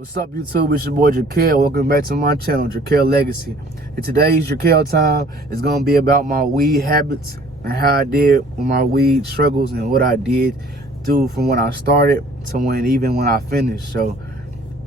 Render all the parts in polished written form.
What's up, YouTube? It's your boy Dra'Quel. Welcome back to my channel, Dra'Quel Legacy. And today's Dra'Quel time is gonna be about my weed habits and how I did with my weed struggles and what I did do from when I started to when I finished. So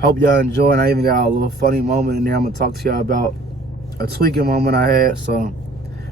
hope y'all enjoy, and I even got a little funny moment in there. I'm gonna talk to y'all about a tweaking moment I had. So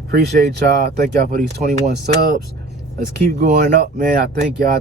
appreciate y'all. Thank y'all for these 21 subs. Let's keep going up, man. I thank y'all.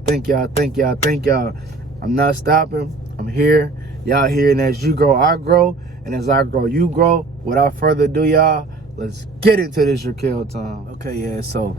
I'm not stopping. I'm here. Y'all here, and as you grow, I grow, and as I grow, you grow. Without further ado, y'all, let's get into this Dra'Quel time. Okay, yeah, so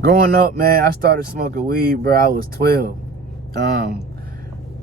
growing up, man, I started smoking weed, bro. I was 12.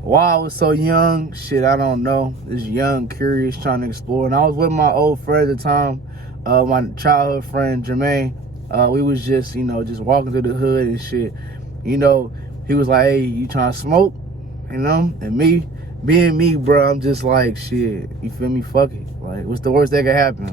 Why I was so young, shit, I don't know. Just young, curious, trying to explore. And I was with my old friend at the time, my childhood friend, Jermaine. We was just, just walking through the hood and shit. He was like, hey, you trying to smoke? And me, being me, bro, I'm just like, shit, you feel me? Fuck it. Like, what's the worst that could happen?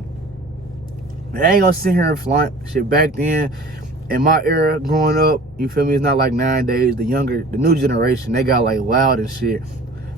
I ain't gonna sit here and flaunt shit. Back then, in my era, growing up, you feel me? It's not like nowadays. The new generation, they got like loud and shit.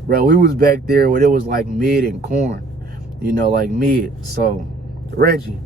Bro, we was back there where it was like mid and corn, like mid. So, Reggie.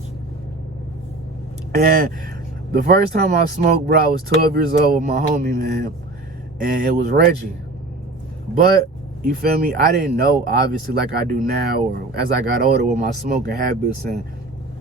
And the first time I smoked, bro, I was 12 years old with my homie, man. And it was Reggie. But, you feel me? I didn't know, obviously, like I do now, or as I got older with my smoking habits and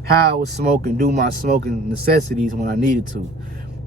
how I was smoking, do my smoking necessities when I needed to.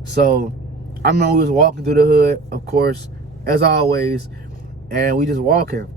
So, I remember we was walking through the hood, of course, as always, and we just walking.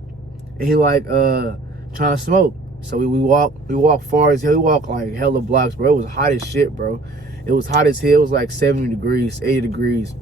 And he like, trying to smoke. So we walk far as hell. We walk like hella blocks, bro. It was hot as shit, bro. It was hot as hell. It was like 70 degrees, 80 degrees.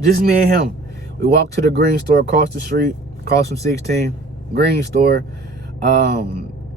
Just me and him. We walked to the green store across the street, across from 16, green store.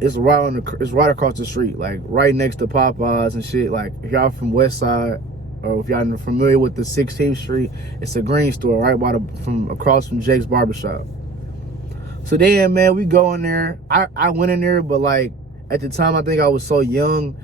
It's right across the street, like right next to Popeyes and shit. Like if y'all from West Side, or if y'all familiar with the 16th Street, it's a green store right across from Jake's Barbershop. So then, man, we go in there. I went in there, but like at the time, I think I was so young.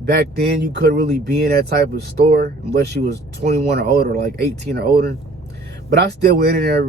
Back then, you couldn't really be in that type of store unless you was 21 or older, like 18 or older. But I still went in there.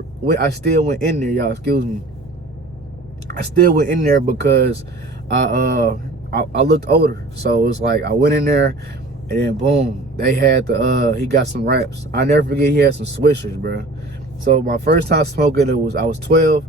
Y'all. Excuse me. I still went in there because I looked older. So it was like I went in there, and then boom, they had he got some wraps. I never forget, he had some Swishers, bro. So my first time smoking, I was 12.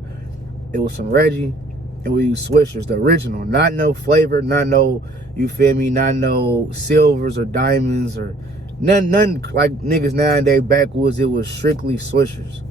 It was some Reggie, and we used Swishers, the original, not no flavor, not no, you feel me, not no silvers or diamonds or none like niggas nowadays backwoods. It was strictly Swishers,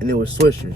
and it was Swishers.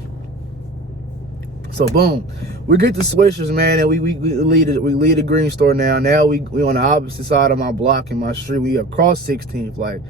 So boom, we get the Swishers, man, and we leave the green store now. Now we on the opposite side of my block in my street. We across 16th, like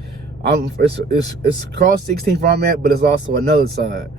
it's across 16th where I'm at, but it's also another side.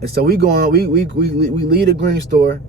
And so we leave the green store.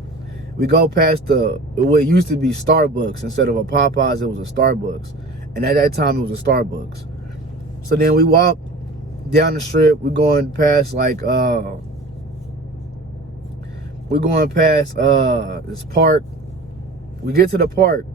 We go past what used to be Starbucks. Instead of a Popeyes, it was a Starbucks. And at that time, it was a Starbucks. So then we walk down the strip. We're going past this park. We get to the park,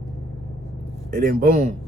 and then boom,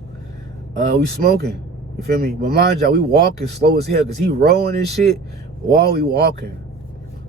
we smoking. You feel me? But mind y'all, we walking slow as hell because he rolling and shit while we walking.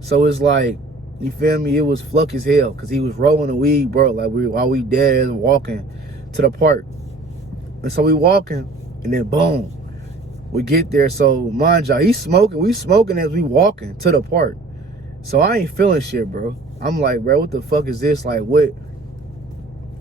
So it's like, you feel me? It was fluck as hell because he was rolling the weed, bro. Like while we dead and walking to the park. And so we walking, and then boom, we get there. So mind y'all, he's smoking. We smoking as we walking to the park. So I ain't feeling shit, bro. I'm like, bro, what the fuck is this? Like, what?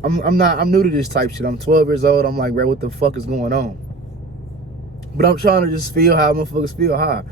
I'm new to this type shit. I'm 12 years old. I'm like, bro, what the fuck is going on? But I'm trying to just feel how motherfuckers feel high.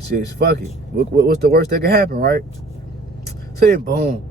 Shit, fuck it. What's the worst that could happen, right? So then, boom.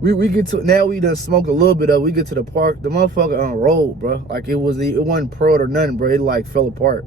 We get to, now we done smoked a little bit of, we get to the park. The motherfucker unrolled, bro. Like it wasn't pearled or nothing, bro. It like fell apart.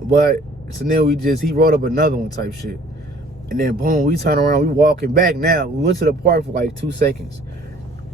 But, so then he rolled up another one type shit. And then, boom, we turn around, we walking back now. We went to the park for like 2 seconds.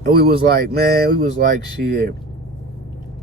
And we was like, man, shit.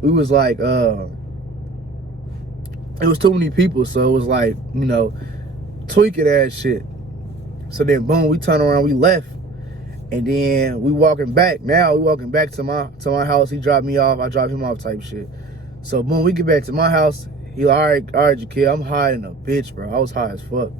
We was like, it was too many people, so it was like, tweaking ass shit. So then boom, we turn around, we left. And then we walking back. Now we walking back to my house. He dropped me off, I dropped him off type shit. So boom, we get back to my house. He like, all right, you kid, I'm high in a bitch, bro. I was high as fuck.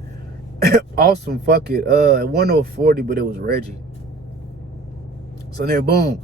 Awesome, fuck it. It wasn't no 40, but it was Reggie. So then boom,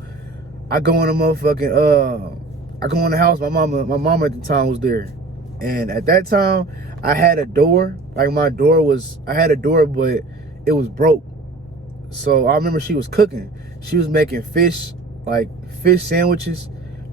I go in the motherfucking I go in the house. My mama at the time was there, and at that time I had a door. Like I had a door, but it was broke. So I remember she was cooking. She was making fish sandwiches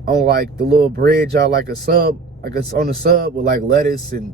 on like the little bread y'all, like a sub, like it's on the sub with like lettuce and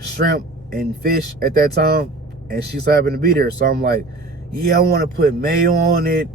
shrimp and fish at that time. And she so happened to be there. So I'm like, yeah, I want to put mayo on it,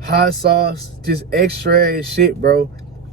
hot sauce, just extra and shit, bro.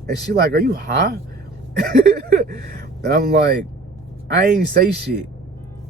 And she like, are you high? And I'm like, I ain't say shit.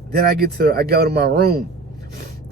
Then I go to my room.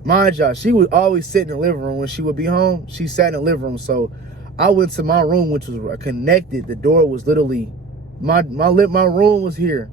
Mind y'all, she would always sit in the living room when she would be home. She sat in the living room. So I went to my room, which was connected. The door was literally, my room was here.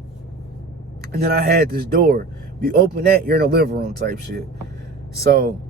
And then I had this door. You open that, you're in the living room type shit. So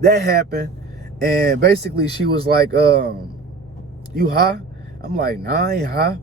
that happened. And basically she was like, you high? I'm like, nah, I ain't high.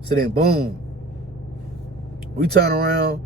So then boom, we turn around.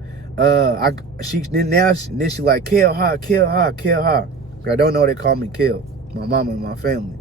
She like, Kel high. I don't know they call me Kel. My mama and my family.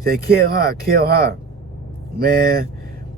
Say, Kel high. Man,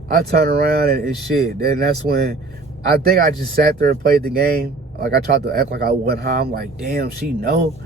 I turn around and shit. Then that's when I think I just sat there and played the game. Like I tried to act like I went high. I'm like, damn, she know.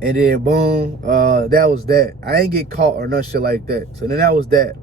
And then boom, that was that. I ain't get caught or no shit like that. So then that was that.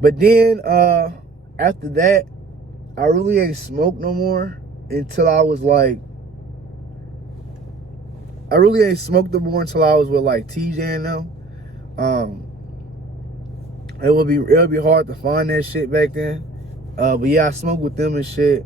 But then after that, I really ain't smoked no more until I was like, I really ain't smoked no more until I was with like TJ and them. It would be hard to find that shit back then. But yeah, I smoked with them and shit.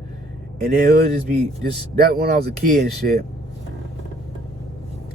And then it would just be that when I was a kid and shit.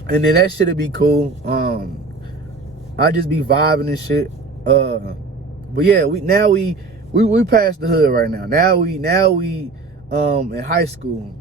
And then that shit'd be cool. I'd just be vibing and shit. But yeah, we past the hood right now. Now we in high school.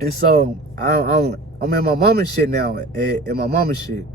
And so I'm in my mama's shit now, in my mama's shit.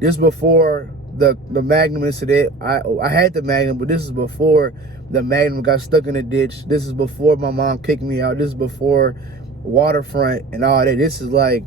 This before the Magnum incident. I had the Magnum, but this is before the Magnum got stuck in the ditch. This is before my mom kicked me out. This is before Waterfront and all that. This is like,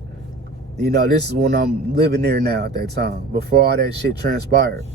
you know, this is when I'm living there now at that time, before all that shit transpired.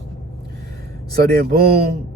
So then boom,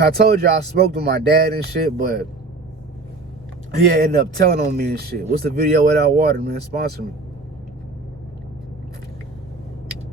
I told you I smoked with my dad and shit, but he ended up telling on me and shit. What's the video without water, man? Sponsor me.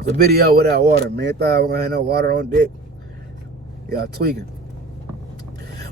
The video without water, man. Thought I was gonna have no water on deck. Yeah, tweaking.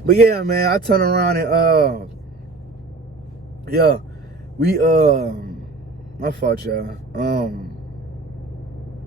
But yeah, man, I turn around and yeah, we my fault, y'all.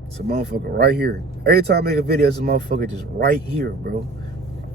It's a motherfucker right here. Every time I make a video, it's a motherfucker just right here, bro.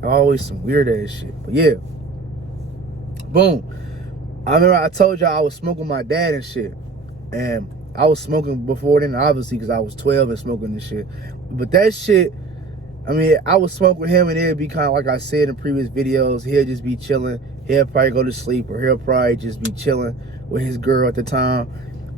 Always some weird ass shit. But yeah. Boom. I remember I told y'all I was smoking with my dad and shit. And I was smoking before then, obviously, because I was 12 and smoking this shit. But that shit, I mean, I would smoke with him and it'd be kind of like I said in previous videos. He'll just be chilling. He'll probably go to sleep, or he'll probably just be chilling with his girl at the time.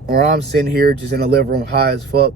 Or I'm sitting here just in the living room high as fuck,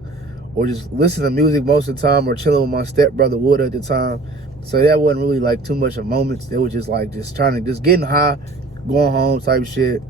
or just listening to music most of the time, or chilling with my stepbrother Wood at the time. So that wasn't really like too much of moments. It was just like just getting high, going home type shit.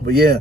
But yeah,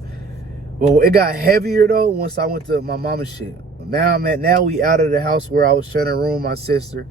well, it got heavier though once I went to my mama's shit. Now we out of the house where I was sharing a room with my sister.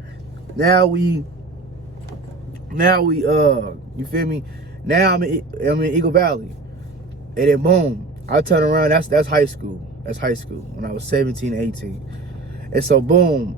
Now we you feel me? Now I'm in Eagle Valley. And then boom, I turn around, that's high school. That's high school when I was 17, 18. And so boom,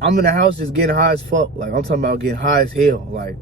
I'm in the house just getting high as fuck. Like I'm talking about getting high as hell. Like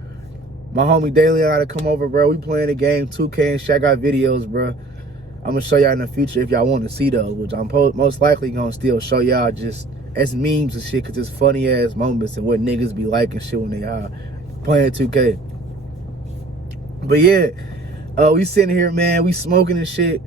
my homie Daily and I to come over, bro. We playing the game 2K and Shaq got videos, bro. I'm gonna show y'all in the future if y'all want to see those, which I'm most likely gonna still show y'all just as memes and shit, cause it's funny ass moments and what niggas be like and shit when they playing 2K. But yeah, we sitting here, man, we smoking and shit.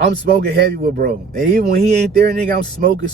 I'm smoking heavy with bro. And even when he ain't there, nigga, I'm smoking,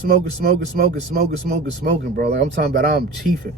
bro. Like I'm talking about I'm chiefing.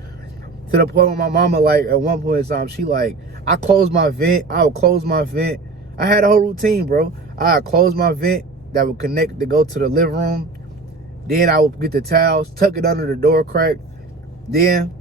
To the point where my mama, like, at one point in time, she like, I would close my vent. I had a whole routine, bro. I would close my vent that would connect to go to the living room. Then I would get the towels, tuck it under the door crack. Then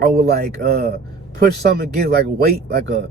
I would like push something against, like weight, like a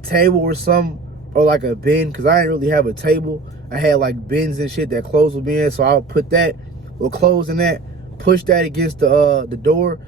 table or something, or like a bin, because I didn't really have a table. I had like bins and shit that clothes would be in, so I would put that with clothes in that, push that against the door,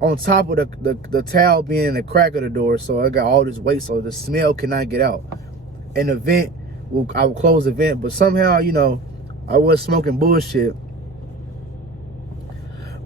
on top of the towel being in the crack of the door, so I got all this weight so the smell cannot get out. And the vent, I would close the vent, but somehow, you know, I wasn't smoking bullshit.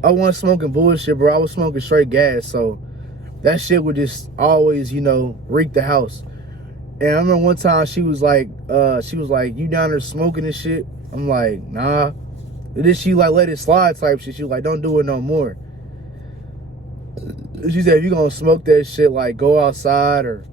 I wasn't smoking bullshit, bro. I was smoking straight gas, so that shit would just always, you know, reek the house. And I remember one time she was like, you down there smoking and shit? I'm like, nah. And then she like let it slide type shit. She was like, don't do it no more. She said, if you gonna smoke that shit, like go outside, or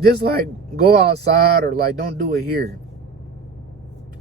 just like go outside, or like don't do it here.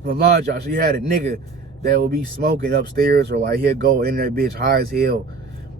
But mind y'all, she had a nigga that would be smoking upstairs, or like he'll go in that bitch high as hell.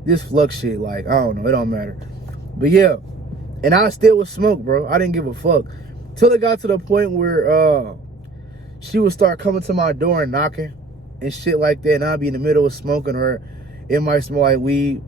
This flux shit, like, I don't know, it don't matter. But yeah, and I still would smoke, bro. I didn't give a fuck. Till it got to the point where she would start coming to my door and knocking and shit like that, and I'd be in the middle of smoking, or it might smell like weed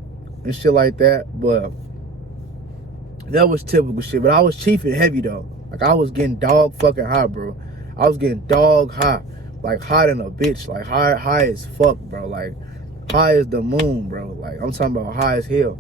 and shit like that. But that was typical shit. But I was chiefing heavy though. Like I was getting dog fucking high, bro. I was getting dog high. Like high than a bitch. Like high as fuck, bro. Like high as the moon, bro. Like I'm talking about high as hell.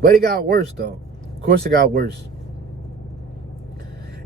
But it got worse though. Of course it got worse.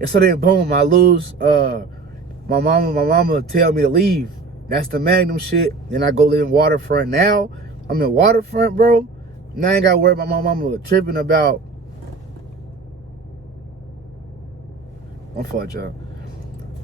And so then boom, I lose. My mama tell me to leave. That's the Magnum shit. Then I go live in Waterfront. Now I'm in Waterfront, bro. Now I ain't gotta worry about my mama tripping about. I'm fucked, y'all.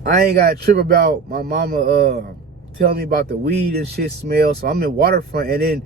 I ain't gotta trip about my mama telling me about the weed and shit smell. So I'm in Waterfront, and then,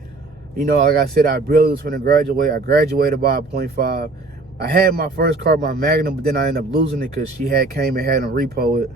you know, like I said, I barely was finna graduate. I graduated by a 0.5. I had my first car, my Magnum, but then I ended up losing it because she came and had to repo it.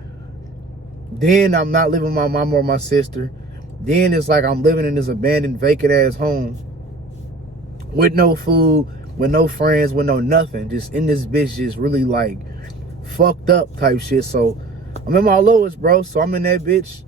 Then I'm not living with my mom or my sister. Then it's like I'm living in this abandoned, vacant ass home with no food, with no friends, with no nothing. Just in this bitch, just really like fucked up type shit. So I'm in my lowest, bro. So I'm in that bitch,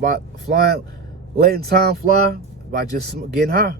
by flying, letting time fly by just getting high.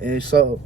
And so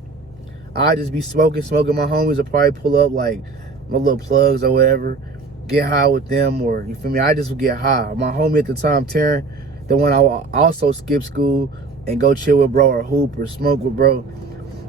I just be smoking. My homies will probably pull up like my little plugs or whatever, get high with them, or you feel me? I just would get high. My homie at the time, Taryn, the one I would also skip school and go chill with bro, or hoop or smoke with bro,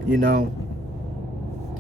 you know,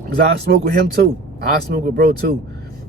because I smoke with him too. I smoke with bro too.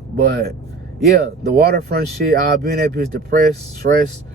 But yeah, the Waterfront shit, I've been that bitch depressed, stressed,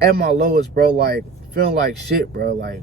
at my lowest, bro. Like feeling like shit, bro. Like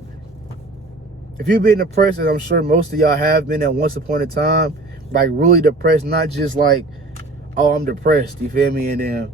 if you've been depressed, as I'm sure most of y'all have been at once upon a time, like really depressed, not just like, oh, I'm depressed, you feel me? And then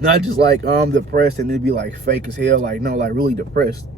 not just like, oh, I'm depressed and it'd be like fake as hell, like no, like really depressed.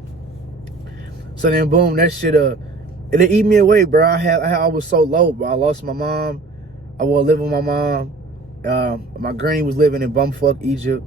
So then boom, that shit it eat me away, bro. I was so low, bro. I lost my mom. I was living with my mom. My granny was living in bumfuck Egypt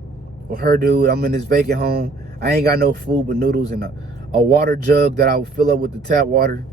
with her dude. I'm in this vacant home. I ain't got no food but noodles and a water jug that I would fill up with the tap water,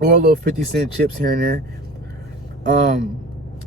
or a little 50-cent chips here and there.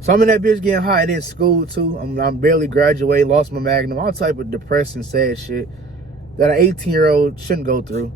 So I'm in that bitch getting high. And in school too. I'm barely graduated, lost my Magnum, all type of depressing, sad shit that an 18-year-old shouldn't go through.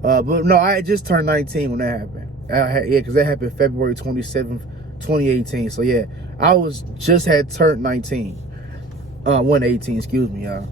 But no, I had just turned 19 when that happened. Yeah, because that happened February 27th, 2018. So yeah, I had turned 19. 118, excuse me, y'all.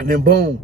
And then boom,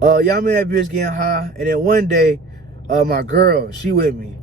y'all in that bitch getting high. And then one day, my girl, she with me.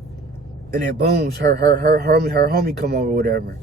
And then boom, her homie come over, whatever.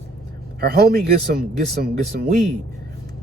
Her homie get some weed.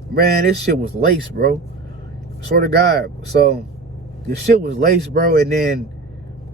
Man, this shit was laced, bro. Swear to God. So this shit was laced, bro. And then,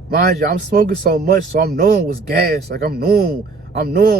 mind you, I'm smoking so much, so I'm knowing what's gas. Like I'm knowing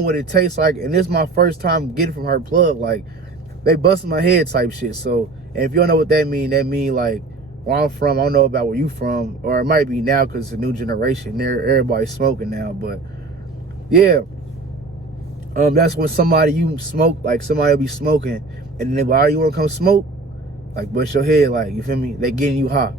what it tastes like. And this is my first time getting from her plug. Like they busted my head type shit. So, and if you don't know what that mean like where I'm from, I don't know about where you from, or it might be now because it's a new generation. Everybody's smoking now, but yeah, that's when somebody you smoke, like somebody will be smoking, and then they be like, "Oh, you want to come smoke?" Like bust your head, like you feel me? They getting you high,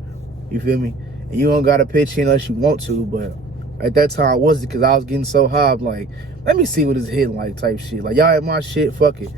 you feel me? And you don't gotta pitch in unless you want to, but at that time I wasn't, because I was getting so high. I'm like, let me see what it's hitting like type shit. Like y'all at my shit, fuck it.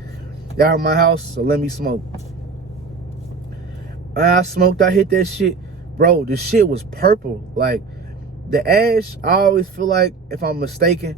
Y'all at my house, so let me smoke. I smoked, I hit that shit. Bro, the shit was purple. Like, the ash, I always feel like, if I'm mistaken,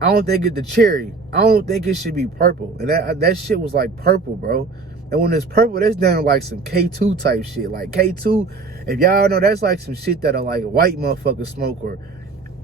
I don't think it's the cherry. I don't think it should be purple. And that shit was like purple, bro. And when it's purple, that's down like some K2 type shit. Like K2, if y'all know, that's like some shit that are like white motherfuckers smoke, or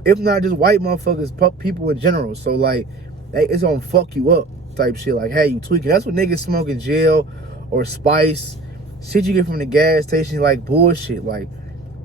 if not just white motherfuckers, people in general. So like, it's gonna fuck you up type shit. Like, hey, you tweaking. That's what niggas smoke in jail or spice. Shit you get from the gas station, like bullshit. Like,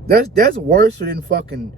that's worse than fucking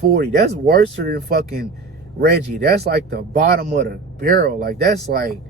40. That's worse than fucking Reggie. That's like the bottom of the barrel. Like, that's like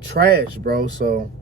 trash, bro. So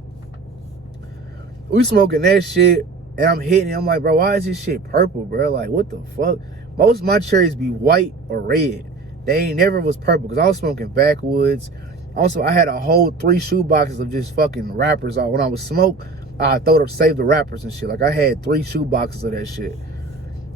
we smoking that shit, and I'm hitting it. I'm like, bro, why is this shit purple, bro? Like, what the fuck? Most of my cherries be white or red. They ain't never was purple, because I was smoking backwoods. Also, I had a whole 3 shoe boxes of just fucking wrappers. When I was smoke, I save the wrappers and shit. Like, I had 3 shoe boxes of that shit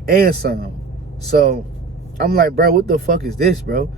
and some. So I'm like, bro, what the fuck is this, bro?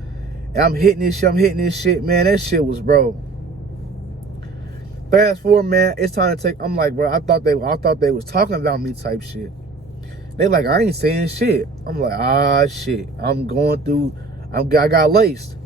And I'm hitting this shit, man. That shit was, bro. Fast forward, man, it's time to take. I'm like, bro, I thought they was talking about me type shit. They like, I ain't saying shit. I'm like, shit. I'm going through. I got laced.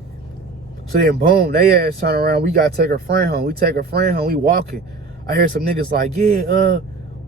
So then, boom, they ass turn around. We gotta take our friend home. We take our friend home. We walking. I hear some niggas like, yeah,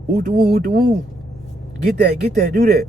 woo. Get that, do that.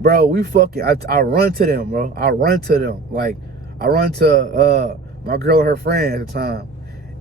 Bro, we fucking. I run to them, bro. I run to them. Like, I run to my girl and her friend at the time.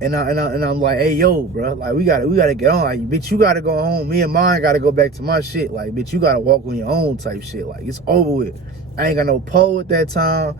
And I'm like, hey, yo, bro, like, we gotta get on. Like, bitch, you gotta go home. Me and mine gotta go back to my shit. Like, bitch, you gotta walk on your own type shit. Like, it's over with. I ain't got no pole at that time.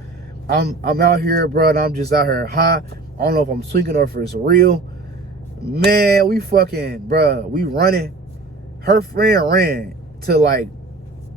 I'm out here, bro, and I'm just out here high. I don't know if I'm tweaking or if it's real. Man, we fucking, bro, we running. Her friend ran to, like,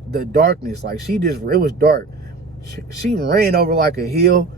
the darkness. Like, it was dark. She ran over, like, a hill,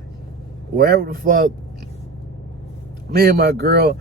wherever the fuck. Me and my girl,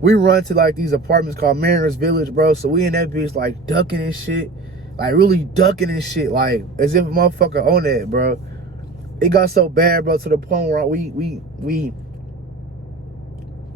we run to like these apartments called Mariners Village, bro. So we in that bitch like ducking and shit. Like really ducking and shit. Like as if a motherfucker owned that, bro. It got so bad, bro, to the point where we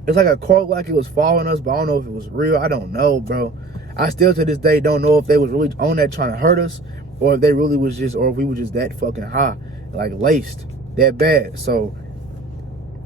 it's like a car like it was following us, but I don't know if it was real. I don't know, bro. I still to this day don't know if they was really on that trying to hurt us, or if they really was just, or if we were just that fucking high, like laced that bad. So,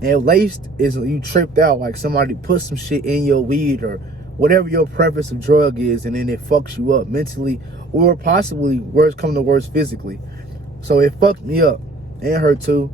and laced is you tripped out, like somebody put some shit in your weed or whatever your preference of drug is, and then it fucks you up mentally, or possibly worse come to worse physically. So it fucked me up and her too.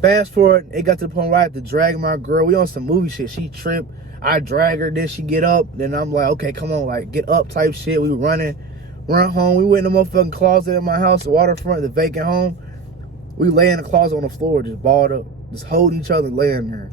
Fast forward, it got to the point where I had to drag my girl. We on some movie shit. She tripped. I drag her, then she get up. Then I'm like, okay, come on, like get up type shit. We run home. We went in the motherfucking closet in my house, the waterfront, the vacant home. We lay in the closet on the floor, just balled up, just hold each other, laying there.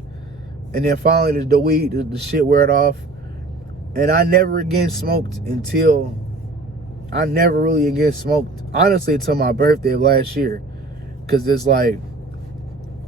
And then finally the weed, the shit wear it off. And I never again smoked until, honestly, until my birthday of last year. Cause it's like,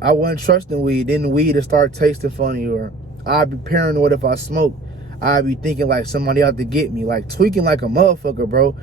I wasn't trusting weed. Then the weed would start tasting funny, or I'd be paranoid if I smoked. I'd be thinking like somebody out to get me, like tweaking like a motherfucker, bro.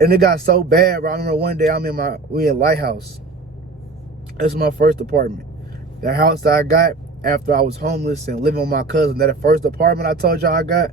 And it got so bad, bro. I remember one day we in Lighthouse. This is my first apartment. The house that I got after I was homeless and living with my cousin, that first apartment I told y'all I got,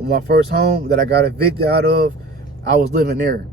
my first home that I got evicted out of, I was living there.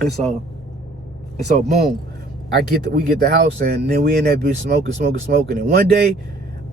And so boom, we get the house, and then we in that bitch smoking. And one day,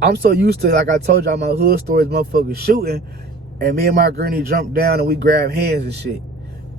I'm so used to, like I told y'all, my hood stories, motherfuckers shooting, and me and my granny jumped down and we grabbed hands and shit.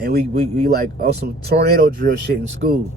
And we like on some tornado drill shit in school.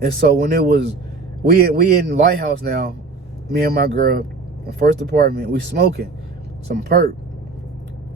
And so when it was, we in Lighthouse now, me and my girl, my first apartment, we smoking some perp.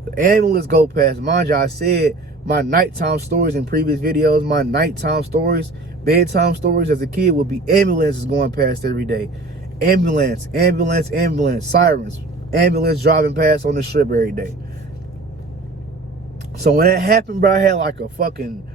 The ambulance go past. Mind you, I said my nighttime stories in previous videos, my nighttime stories, bedtime stories as a kid would be ambulances going past every day. Ambulance, sirens, ambulance driving past on the strip every day. So when that happened, bro, I had like a fucking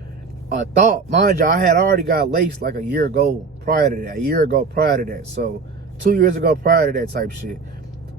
thought. Mind you, I had already got laced like a year ago prior to that. So 2 years ago prior to that type shit.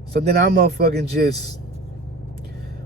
So then I motherfucking just,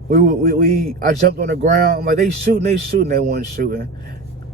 I jumped on the ground. I'm like, they shooting, they wasn't shooting.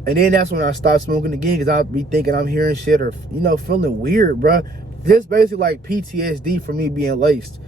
And then that's when I stopped smoking again, because I'd be thinking I'm hearing shit or, feeling weird, bro. This basically like PTSD for me being laced,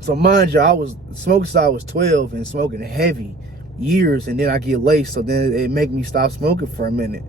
So mind you, I was smoking since I was 12 and smoking heavy. years, and then I get laced, so then it make me stop smoking for a minute.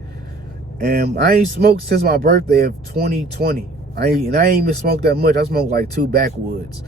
And I ain't smoked since my birthday of 2020. I ain't even smoked that much. I smoked like 2 backwoods,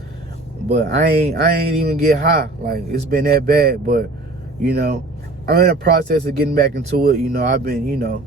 but I ain't even get high. Like, it's been that bad. But you know, I'm in the process of getting back into it. You know, I've been, you know,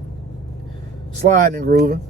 sliding and grooving.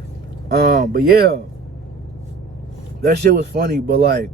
But yeah, that shit was funny. But like,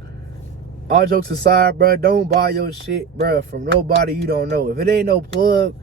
all jokes aside, bro, don't buy your shit, bro, from nobody you don't know. If it ain't no plug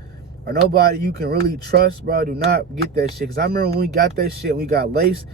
or nobody you can really trust, bro, do not get that shit. Cause I remember when we got that shit, we got laced.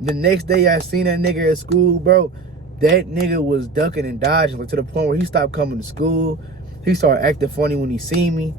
The next day I seen that nigga at school, bro. That nigga was ducking and dodging, like, to the point where he stopped coming to school. He started acting funny when he seen me.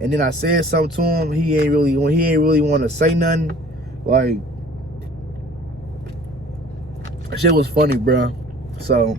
And then I said something to him. He ain't really want to say nothing. Like, shit was funny, bro. So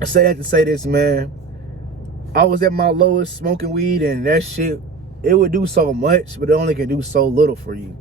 I say that to say this, man. I was at my lowest smoking weed, and that shit, it would do so much, but it only can do so little for you.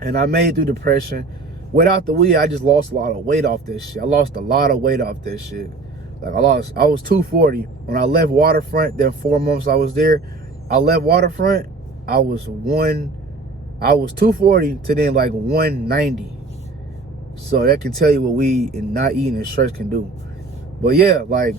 And I made it through depression. Without the weed, I just lost a lot of weight off this shit. I lost a lot of weight off this shit. Like, I was 240. When I left Waterfront, then 4 months I was there, I left Waterfront, I was 240 to then like 190. So that can tell you what weed and not eating and stress can do. But yeah, like,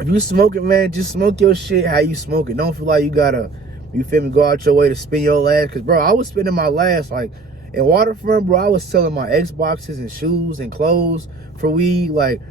if you smoke it, man, just smoke your shit how you smoke it. Don't feel like you gotta, you feel me, go out your way to spend your last. Cause bro, I was spending my last, like, in Waterfront, bro, I was selling my Xboxes and shoes and clothes for weed. Like,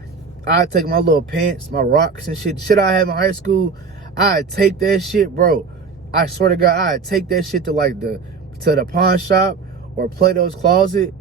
I'd take my little pants, my rocks and shit I had in high school. I'd take that shit, bro. I swear to God, I'd take that shit to like to the pawn shop or Plato's Closet,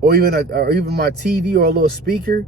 or even my TV or a little speaker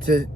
to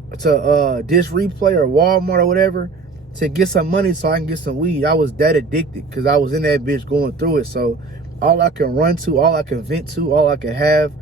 Dish Replay or Walmart or whatever, to get some money so I can get some weed. I was that addicted because I was in that bitch going through it. So all I can run to, all I can vent to, all I can have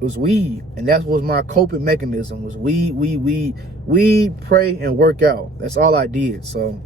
was weed. And that was my coping mechanism, was weed, pray, and work out. That's all I did. So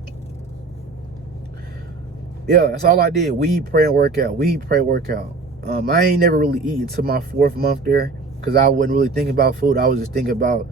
yeah, that's all I did. Weed, pray, and work out. Weed, pray, work out. I ain't never really eaten till my 4th month there because I wasn't really thinking about food. I was just thinking about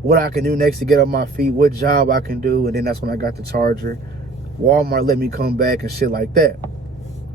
what I can do next to get on my feet, what job I can do, and then that's when I got the charger. Walmart let me come back and shit like that.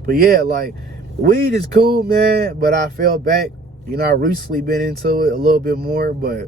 But yeah, like, weed is cool, man, but I fell back. You know, I recently been into it a little bit more, but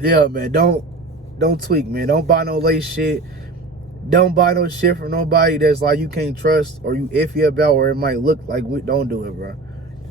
yeah, man, don't tweak, man. Don't buy no lace shit. Don't buy no shit from nobody that's like you can't trust or you iffy about, or it might look like don't do it, bro.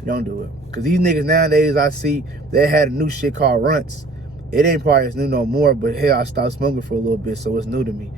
Don't do it. Because these niggas nowadays, I see, they had a new shit called runts. It ain't probably as new no more, but hell, I stopped smoking for a little bit, so it's new to me.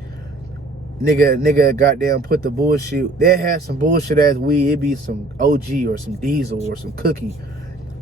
Nigga goddamn put the bullshit. They had some bullshit ass weed. It be some OG or some Diesel or some Cookie.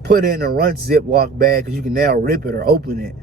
Put it in a runt Ziploc bag because you can now rip it or open it.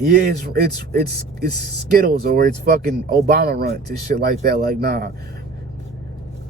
Yeah, it's Skittles or it's fucking Obama runts and shit like that. Like, nah.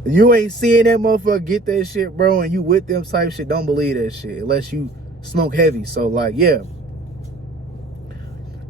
You ain't seeing that motherfucker get that shit, bro, and you with them type shit, don't believe that shit unless you smoke heavy. So like, yeah.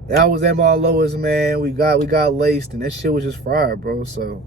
That was at my lowest, man. We got laced and that shit was just fire, bro. So,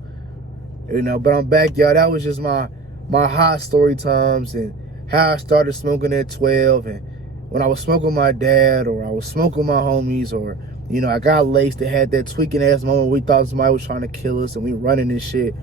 you know, but I'm back, y'all. That was just my high story times and how I started smoking at 12, and when I was smoking with my dad, or I was smoking with my homies, or, you know, I got laced. They had that tweaking ass moment where we thought somebody was trying to kill us and we running this shit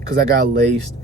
because I got laced.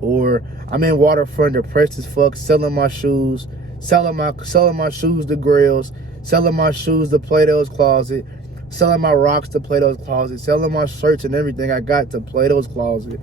Or I'm in Waterfront, depressed as fuck, selling my shoes, selling my shoes to Grills, selling my shoes to Plato's Closet, selling my rocks to Plato's Closet, selling my shirts and everything I got to Plato's Closet,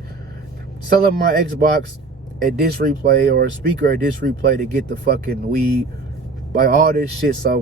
selling my Xbox at Dish Replay or a speaker at Dish Replay to get the fucking weed, like all this shit. So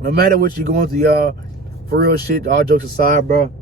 no matter what you're going through, y'all, for real shit, all jokes aside, bro,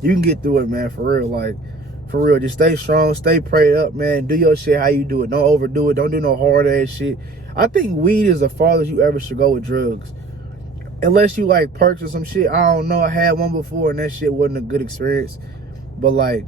you can get through it, man, for real. Like, for real, just stay strong, stay prayed up, man. Do your shit how you do it. Don't overdo it. Don't do no hard ass shit. I think weed is the farthest you ever should go with drugs. Unless you like perks or some shit. I don't know. I had one before and that shit wasn't a good experience. But like,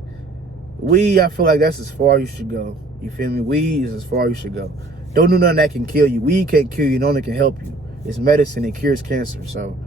weed, I feel like that's as far you should go. You feel me? Weed is as far you should go. Don't do nothing that can kill you. Weed can't kill you. It only can help you. It's medicine. It cures cancer. So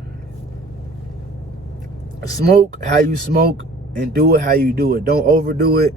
smoke how you smoke and do it how you do it. Don't overdo it.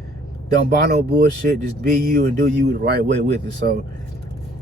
Don't buy no bullshit. Just be you and do you the right way with it. So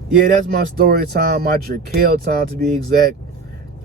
yeah, that's my story time, my Dra'Quel time to be exact.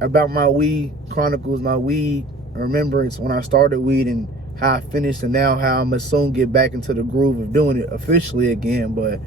about my weed chronicles, my weed remembrance when I started weed and how I finished, and now how I'm gonna soon get back into the groove of doing it officially again. But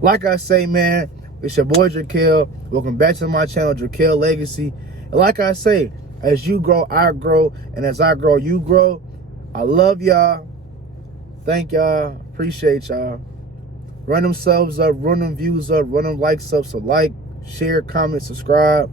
like I say, man, it's your boy Dra'Quel. Welcome back to my channel, Dra'Quel Legacy. And like I say, as you grow, I grow, and as I grow, you grow. I love y'all. Thank y'all. Appreciate y'all. Run them subs up, run them views up, run them likes up. So like, share, comment, subscribe.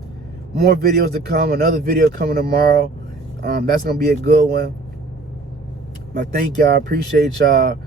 More videos to come. Another video coming tomorrow. That's gonna be a good one. But thank y'all. Appreciate y'all.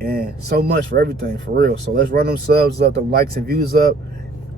And so much for everything, for real. So let's run them subs up, them likes and views up.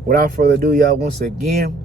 Without further ado, y'all, once again,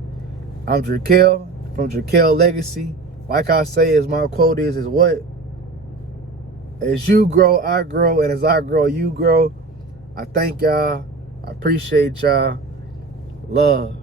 I'm Dra'Quel from Dra'Quel Legacy. Like I say, as my quote is what? As you grow, I grow, and as I grow, you grow. I thank y'all. I appreciate y'all. Love.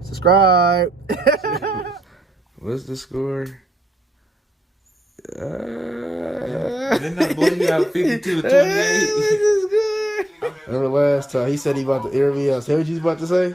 Subscribe. What's the score? Didn't I blow you out 52 to 28? Remember last time he said he about to interview us. What you about to say?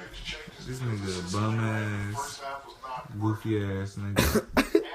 This nigga a bum ass, goofy ass nigga.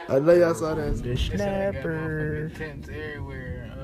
I know y'all saw that. The snapper. Tents everywhere.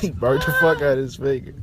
He burnt the fuck out of his finger.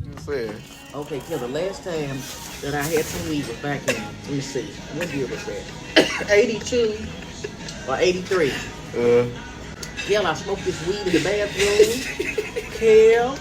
Okay, Kel, the last time that I had some weed was back in, let me see, what year was that? 82 or 83. Kel, I smoked this weed in the bathroom. Kel,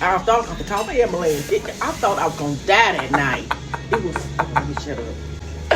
I thought, off the top of my ambulance, I thought I was going to die that night. It was, let me shut up.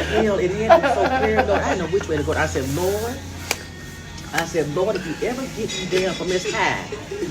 Kel, it ended so paranoid, I didn't know which way to go. I said, Lord, if you ever get me down from this high,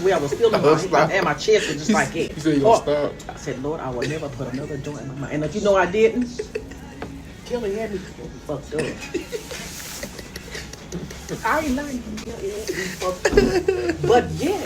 where I was feeling my chest was just like it. You said you gonna stop. I said, Lord, I will never put another joint in my mouth. And if you know I didn't, Kelly had me fucked up. I ain't lying, Kelly had me fucked up. But yeah,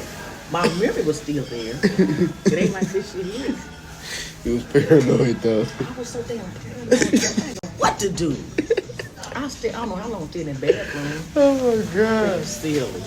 my memory was still there. It ain't like this shit is. He was paranoid though. I was so damn paranoid. I didn't know what to do. I don't know how long I stayed in the bathroom. Oh my god. Silly.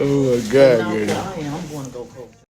Oh my god, No, man. I'm going to go cold.